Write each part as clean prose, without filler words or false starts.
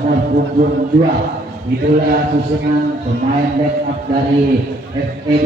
nomor punggung 2. Itulah susunan pemain backup dari FEB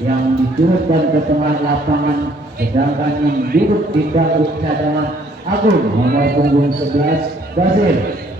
yang diturunkan ke tengah lapangan, sedangkan yang duduk di bangku cadangan Agung nomor punggung 11, Basir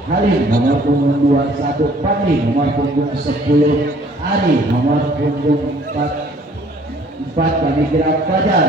Halim nomor punggung 21, Fadli nomor punggung 10, Ari nomor punggung 4 kami kira Fajar.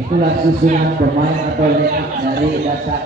Itulah susunan pemain atau backup dari data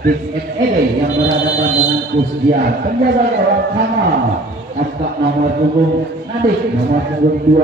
tim FEB yang berhadapan dengan Kusdian. Penjaga gawang Kamal tampak nomor punggung Nadik nomor punggung 2,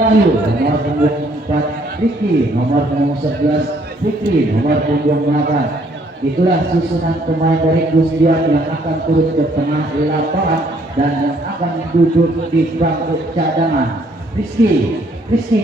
Wahyu nomor punggung 4, Riki nomor punggung 11, Fikri nomor punggung 8. Itulah susunan pemain dari Kusdian yang akan turun ke tengah lapangan dan yang akan duduk di bangku cadangan. Rizky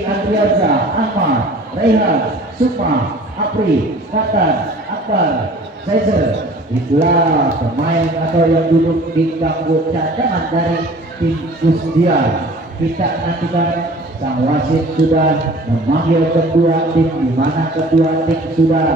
Andriaza, Ahmad, Raihan, Sukma, Apri, Katan, Akbar, Caesar. Itulah pemain atau yang duduk di bangku cadangan dari tim Kusdian. Kita nantikan sang wasit sudah memanggil kedua tim, di mana kedua tim sudah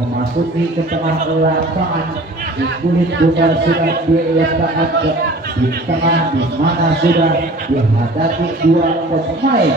memasuki ke tengah lapangan. Di kulit bundar sudah diletakkan di tengah, di mana sudah dihadapi dua pemain.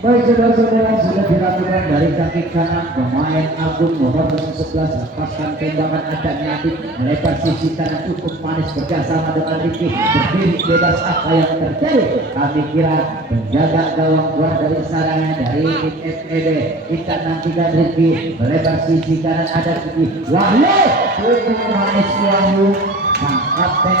Baik saudara-saudara, sudah dilakukan dari kaki kanan pemain Agung nomor 11, lepaskan tembakan ada Nadik melebar sisi kanan cukup manis bersama dengan Riki, berdiri bebas. Apa yang terjadi? Kami kira penjaga gawang keluar dari sarangnya dari FEB. Kita nantikan Riki melebar sisi kanan ada Riki, Wahyu cukup manis Wahyu, sang kapten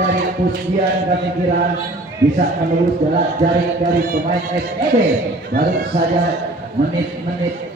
dari Kusdian. Kami kira bisa menembus jaring dari pemain FEB. Baru saja menit-menit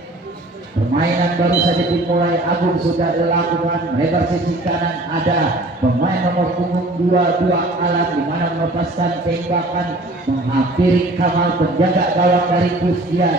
permainan baru saja dimulai. Agung sudah dilakukan melebar sisi kanan ada pemain nomor punggung 22 Alam, di mana melepaskan tembakan menghampiri Kamal, penjaga gawang dari Kusdian.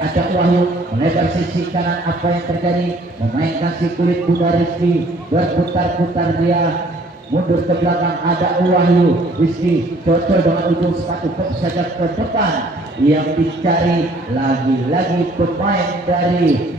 Ada Wahyu melebar sisi kanan. Apa yang terjadi? Memainkan si kulit kuda Rizky, berputar-putar dia mundur ke belakang. Ada Wahyu, Rizky cocok dengan ujung sepatu saja ke depan. Yang dicari lagi-lagi pemain dari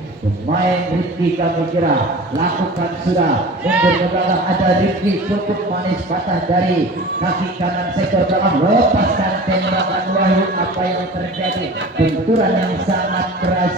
Rizky. Kami kira lakukan sudah mundur ke belakang. Ada Rizky cukup manis patah dari kaki kanan sektor belakang, lepaskan tembakan Wahyu. Apa yang terjadi? Benturan yang sangat keras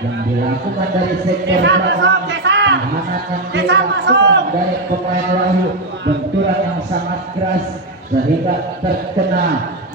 yang dilakukan dari sektor belakang. Dari pemain Wahyu, benturan yang sangat keras sehingga terkena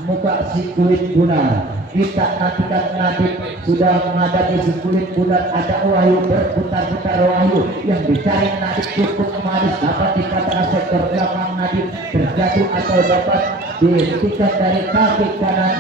muka si kulit bunar. Kita nantikan Nadik sudah menghadapi si kulit bunar. Ada Wahyu berputar-putar, Wahyu yang dicari Nadik cukup manis, dapat dikatakan sektor belakang Nadik terjatuh atau dapat dihentikan dari kaki kanan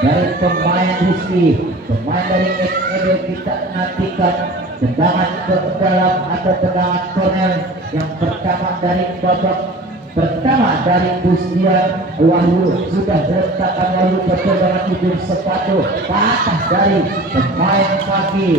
dari pemain Rizky. Pemain dari FEB kita nantikan tendangan ke dalam atau tendangan corner yang pertama dari babak pertama dari Kusdian. Wahyu sudah letakkan, Wahyu betul dengan ujung sepatu patah dari pemain kaki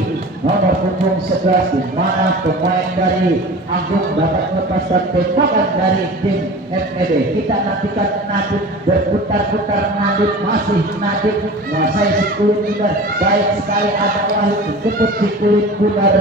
nomor punggung 11, di mana pemain dari Agung dapat melepaskan tembakan dari tim FEB. Kita nantikan Nadik berputar-putar. Nadik masih Nadik menguasai si kulit bunar. Baik sekali ada Wahyu menjemput si kulit bunar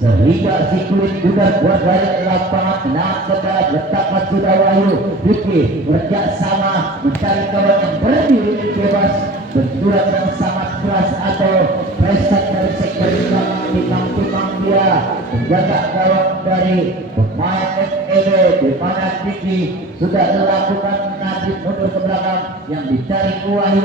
sehingga si kulit bunar buat balik lapangan. Nah, setelah letakkan sudah Wahyu, Riki bekerja sama mencari kawan yang berdiri bebas. Benturan yang sangat keras atau preset dari sektor timang dia penjaga gawang dari pemain FEB, di mana Riki sudah dilakukan Nadik mundur ke belakang. Yang dicari Wahyu,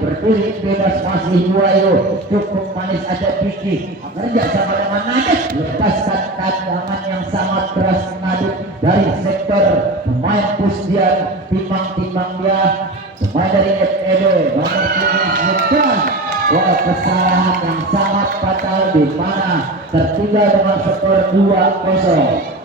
berdiri bebas masih Wahyu cukup manis. Ada Riki bekerja sama dengan Nadik, lepaskan tendangan yang sangat keras Nadik dari sektor pemain Kusdian. Timbang dia pemain dari FEB nomor 9. Wah, kesalahan yang sangat fatal di mana tertinggal dengan skor 2-0.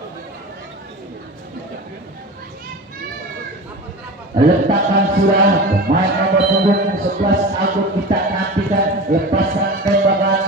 Letakkan sudah pemain nomor punggung 11 Agung, kita nantikan lepaskan tembakan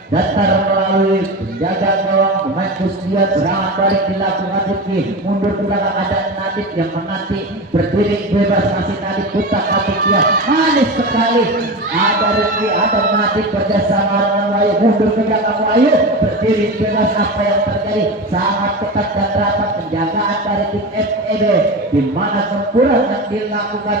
datar melalui penjaga gawang pemain Kusdian. Serangan balik dilakukan Rifki, mundur ke belakang ada Nadif yang menanti berdiri bebas, masih Nadif putar kaki dia manis sekali, ada Rifki, ada Nadif bersama dengan Wahyu, mundur ke belakang Wahyu berdiri bebas. Apa yang terjadi? Sangat ketat dan rapat penjagaan dari tim FEB, di mana gempuran yang dilakukan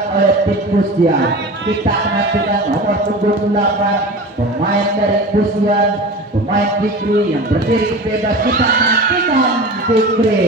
oleh tim Kusdian. Kita nantikan nomor punggung 8 pemain dari Kusdian, pemain Fikri yang berdiri bebas. Kita nantikan Fikri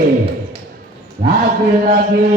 lagi-lagi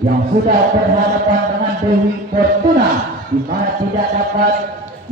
yang sudah berhadapan dengan Dewi Fortuna, di mana tidak dapat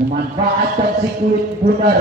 memanfaatkan si kulit bundar.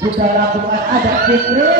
Kita lakukan ada Fikri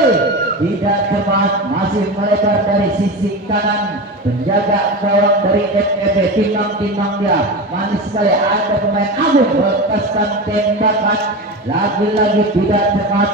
tidak tepat, masih melebar dari sisi kanan penjaga gawang dari FEB, timbang dia manis sekali, ada pemain Agung melepaskan tembakan lagi-lagi tidak tepat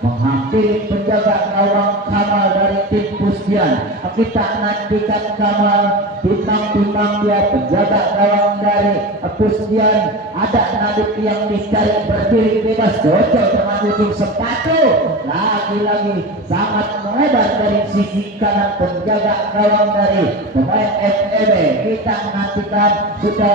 menghampiri penjaga gawang Kamal dari tim Kusdian. Kita nantikan Kamal, timbang dia penjaga gawang dari Kusdian, ada Nadif yang dicari berdiri bebas, cocok dengan ujung sepatu, lagi-lagi sangat melebar dari sisi kanan penjaga gawang dari pemain FEB. Kita nantikan sudah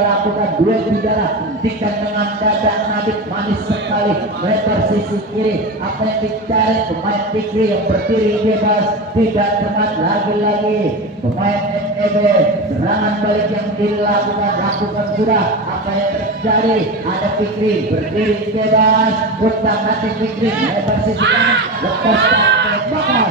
lakukan duel bidara, hentikan dengan dada Nadif manis sekali melebar sisi kiri. Apa yang dicari pemain Fikri yang berdiri bebas, tidak tepat, lagi-lagi pemain FEB. Serangan balik yang lakukan sudah. Apa yang terjadi? Ada Fikri berdiri bebas, putar hati Fikri melebar sisi kanan, lepaskan tembakan.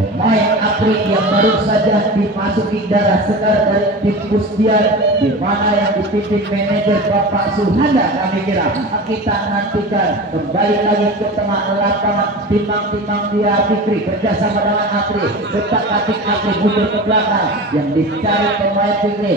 Pemain Apri yang baru saja dimasuki darah segar dari tim Kusdian, di mana yang dipimpin manajer Bapak Suhanda. Kami kira kita nantikan kembali lagi ke tengah lapangan, timbang dia Fikri kerjasama dengan Apri, letak kaki Apri mundur ke belakang, yang dicari pemain Fikri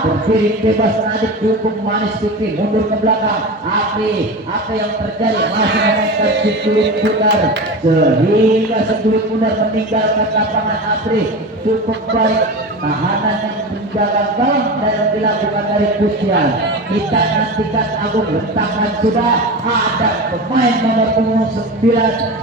berdiri bebas, Nadif cukup manis Fikri mundur ke belakang. Apri, apa yang terjadi? Masih memainkan si kulit bundar sehingga sekulit bundar meninggalkan lapangan. Apri cukup baik, tahanan yang menjaga gawang dan yang dilakukan dari Kusdian. Kita nantikan Agung, letakkan sudah, ada pemain nomor punggung 9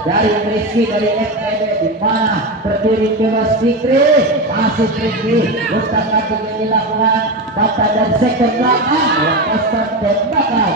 dari Rizky dari FEB, di mana berdiri bebas Fikri, masih Fikri, letakkan yang dilakukan mata dan sektor belakang, lepaskan tembakan.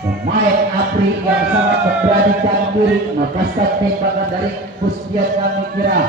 Pemain Apri yang sangat memberanikan diri melepaskan tembakan dari Kusdian. Kami kira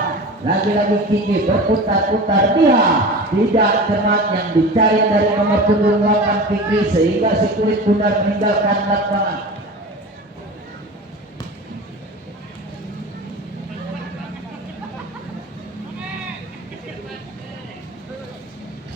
lagi-lagi Kiki berputar-putar, dia tidak cermat, yang dicari dari nomor punggung 8 Fikri, sehingga si kulit bundar meninggalkan lapangan.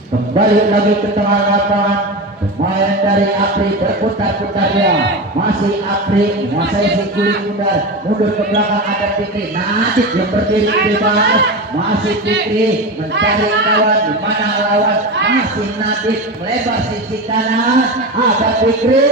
Kembali lagi ke tengah lapangan, pemain dari Apri berputar-putar, dia masih Apri menguasai si kulit bundar, mundur ke belakang ada Fikri, Nadif yang berdiri bebas, masih Fikri mencari kawan, di mana lawan, masih Nadif melebar sisi kanan, ada Fikri.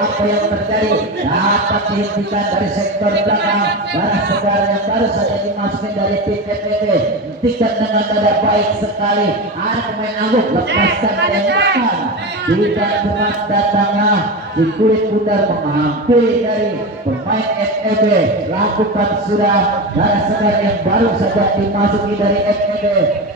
Apa yang terjadi? Dapat dihentikan dari sektor belakang, darah segar yang baru saja dimasukkan dari tim FEB, hentikan dengan dada baik sekali, ada pemain Agung, lepaskan tembakan, tidak tepat datangnya di kulit bundar menghampiri dari pemain FEB. Lakukan sudah darah segar yang baru saja dimasuki dari FEB,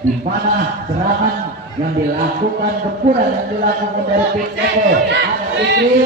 di mana serangan yang dilakukan, gempuran yang dilakukan dari tim FEB. Ada Fikri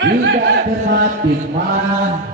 tidak tepat, di mana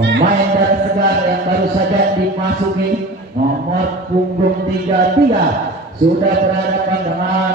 pemain dari segar yang baru saja dimasuki nomor punggung 33 sudah berhadapan dengan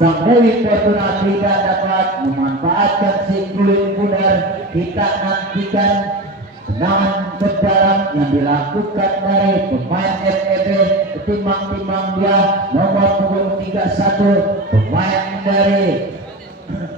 sang Dewi Fortuna, tidak dapat memanfaatkan si kulit bundar. Kita nantikan tendangan ke dalam yang dilakukan dari pemain FEB, timbang dia nomor punggung 31 pemain dari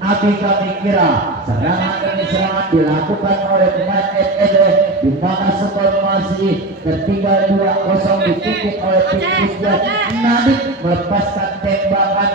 Abi kami kira serangan demi serangan dilakukan oleh pemain FED di mana skor masih tertinggal 2-0 dipimpin oleh tim Pusdian. Nadib melepaskan tembakan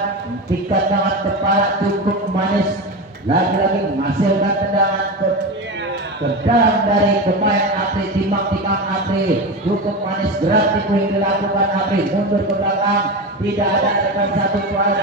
ketika tangan kepala cukup manis, lagi-lagi menghasilkan tendangan ke dalam dari pemain Apri. Timang Apri cukup manis, gerak yang dilakukan Apri mundur ke belakang, tidak ada rekan satu kuat.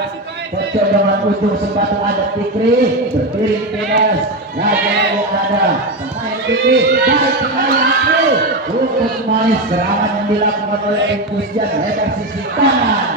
Pecah dengan ujung sepatu ada Fikri berdiri bebas, lagi-lagi ada pemain Fikri baik sekali Apri cukup manis, serangan yang dilakukan oleh tim Pusdian lebar sisi kanan.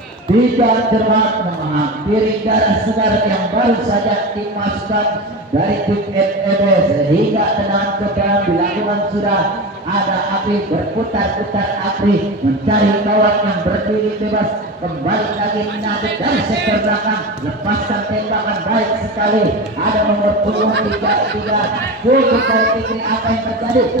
Tidak cermat menghampiri darah segar yang baru saja dimasukkan dari tim FEB, sehingga tendangan ke dalam dilakukan sudah ada Apri berputar-putar. Apri mencari kawan yang berdiri bebas, kembali lagi Nadib dari sektor belakang, lepaskan tembakan baik sekali, ada nomor punggung 33 cukup baik. Ini apa yang terjadi,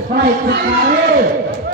baik sekali,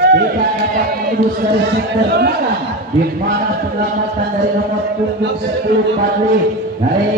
tidak dapat menembus dari sektor belakang, di mana penyelamatan dari nomor punggung 10 Padli dari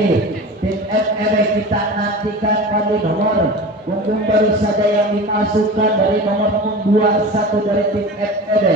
tim FEB. Kita nantikan Padli nomor punggung baru saja yang dimasukkan dari nomor punggung 21 dari tim FEB.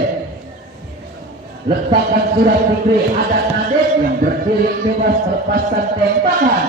Letakkan surat Fikri, ada Nadib yang berdiri bebas, melepaskan tembakan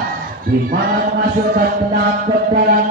di mana menghasilkan tendangan ke dalam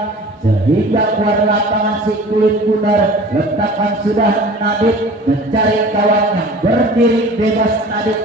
sehingga keluar lapangan si kulit bundar. Letakkan sudah Nadib mencari kawan yang berdiri bebas. Nadib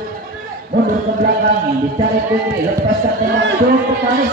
mundur ke belakang, yang dicari Fikri, lepaskan tembakan cukup manis,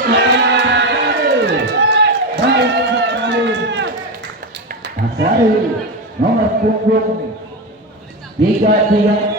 baik sekali. Asari nomor punggung 33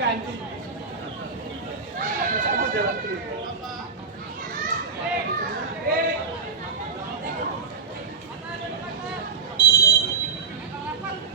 ganti.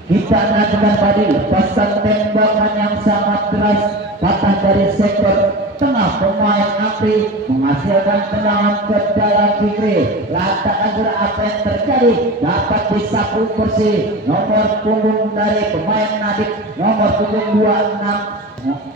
Kita nantikan tadi lepaskan tembakan yang sangat keras, patah dari sektor tengah pemain Apri, menghasilkan tendangan ke dalam Fikri. Lantak agar apa yang terjadi dapat disapu bersih nomor punggung dari pemain Nadib, nomor punggung 26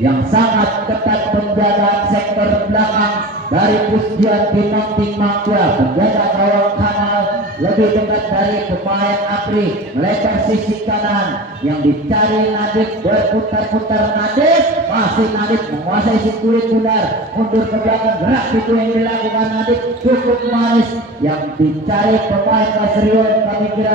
yang sangat ketat penjagaan sektor belakang dari Pusdian. Timang penjaga gawang kanan lebih dekat dari pemain Apri, melebar sisi kanan, yang dicari Nadib, berputar-putar Nadib, masih Nadib menguasai si kulit bundar, mundur ke belakang, gerak itu yang dilakukan Nadib cukup manis, yang dicari pemain Masrion kami kira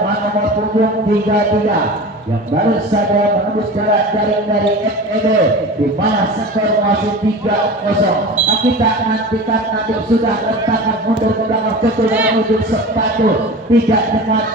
dengan nomor punggung 33 yang baru saja menembus jalan jaring dari FEB, di mana skor masih 3-0. Kita nantikan Nadib sudah letakkan mundur ke belakang, betul dengan ujung sepatu, tidak cepat.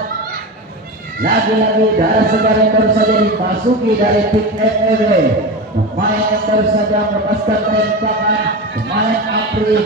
Lagi-lagi darah segar yang baru saja dimasuki dari tim FEB. Pemain yang baru saja melepaskan tembakan, pemain Apri.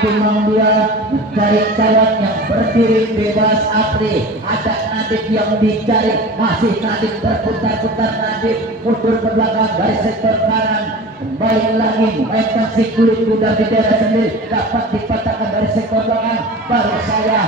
Timang dia mencari kawan yang berdiri bebas. Apri, ada Nadib yang dicari, masih Nadib berputar-putar. Nadib mundur ke belakang dari sektor kanan, kembali lagi memainkan si kulit bundar di daerah sendiri, dapat dipatahkan dari sektor belakang. Baru saya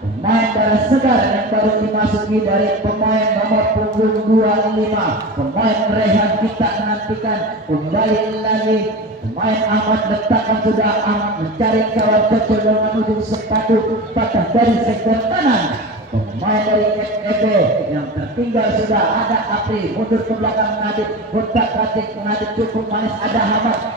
pemain darah segar yang baru dimasuki dari pemain nomor punggung 25, pemain Rehan. Kita nantikan kembali lagi pemain Ahmad, letakkan sudah Ahmad mencari kawan kecil dengan ujung sepatu, patah dari sektor kanan. Pemain dari FEB yang tertinggal sudah ada Apri, mundur ke belakang Nadib, kotak-katik Nadib cukup manis, ada Ahmad,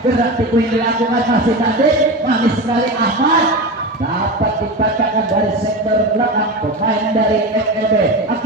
gerak tipu yang dilakukan, masih Nadib, manis sekali Ahmad, dapat dipatahkan dari sektor belakang pemain dari FEB.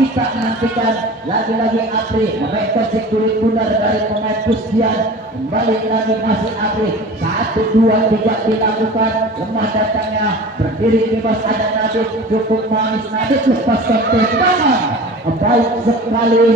Kita nantikan lagi-lagi Apri memainkan si kulit bundar dari pemain Pusdian, kembali lagi masih Apri, 1, 2, 3 dilakukan, lemah datangnya, berdiri bebas ada Nadib, cukup manis Nadib, lepaskan tembakan baik sekali.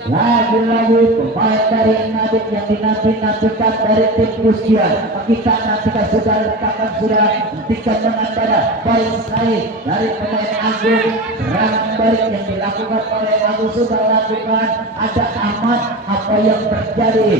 Lagi-lagi pemain dari Nadib yang dinantikan dari tim Pusdian. Kita nantikan sudah letakkan, sudah hentikan dengan dada, baik sekali dari pemain Agung. Serangan balik yang dilakukan oleh Agung sudah lakukan, ada Ahmad. Apa yang terjadi?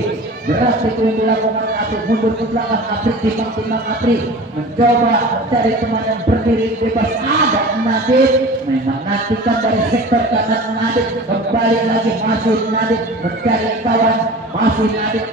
Gerak itu yang dilakukan masuk mundur ke belakang. Apri timbang Apri mencoba mencari teman yang berdiri bebas. Ada Nadit, memang nantikan dari sektor kanan Nadit, kembali lagi masih Nadit mencari kawan, masih Nadit.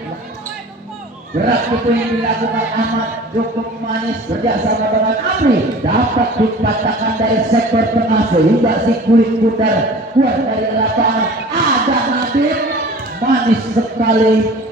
Gerak itu yang dilakukan Ahmad cukup manis kerjasama dengan Apri, dapat dipatahkan dari sektor tengah sehingga si kulit putar keluar dari lapangan. Ada Nadit, manis sekali.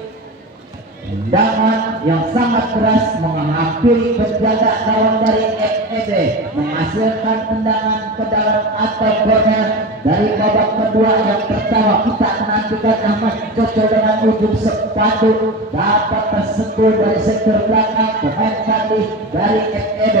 Tendangan yang sangat keras menghampiri penjaga lawan dari FEB, menghasilkan tendangan ke dalam atau corner dari babak kedua. Yang pertama kita menantikan Ahmad cocok dengan ujung sepatu, dapat tersentuh dari sektor belakang pemain kali dari FEB.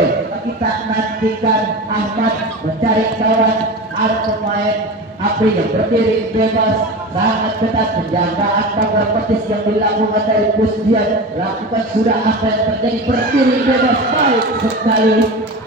Kita nantikan Ahmad mencari kawan, ada pemain Apri yang berdiri bebas, sangat ketat penjagaan pagar petis yang dilakukan dari Pusdian. Lakukan sudah apa yang terjadi, berdiri bebas, baik sekali.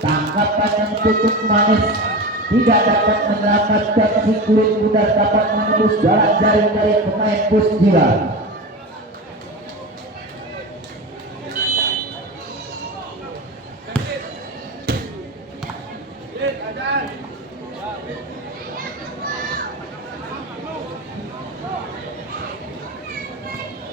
Tangkapan yang cukup manis, tidak dapat mendapatkan si kulit pudar, dapat menembus jalan jaring dari pemain Pusdian.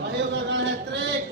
Ayo gagal hat trick.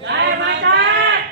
Jaya macet.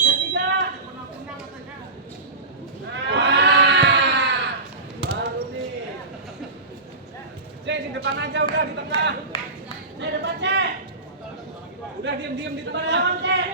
Ketiga. Baru nih. Cek di depan aja udah di tengah. Cek depan cek. Udah diam-diam di tengah. Lawan cek.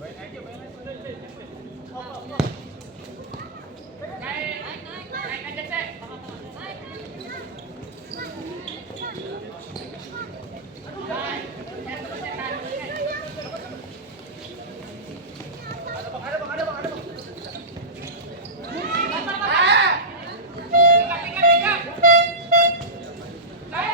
Baik aja. Naik aja cek.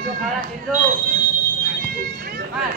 Sindu kalah Sindu. Mas.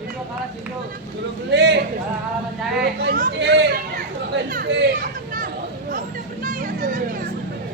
Sindu kalah Sindu. Belum beli. Kalah mencari. Kunci. Kunci. Kamu udah pernah ya sama dia?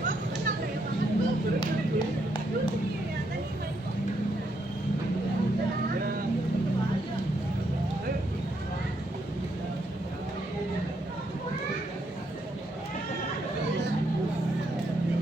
Kamu kenal dari banget tuh. Dulu ya, tadi main kok.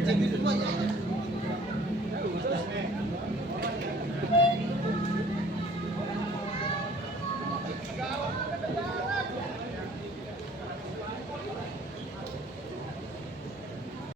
Cek itu aja.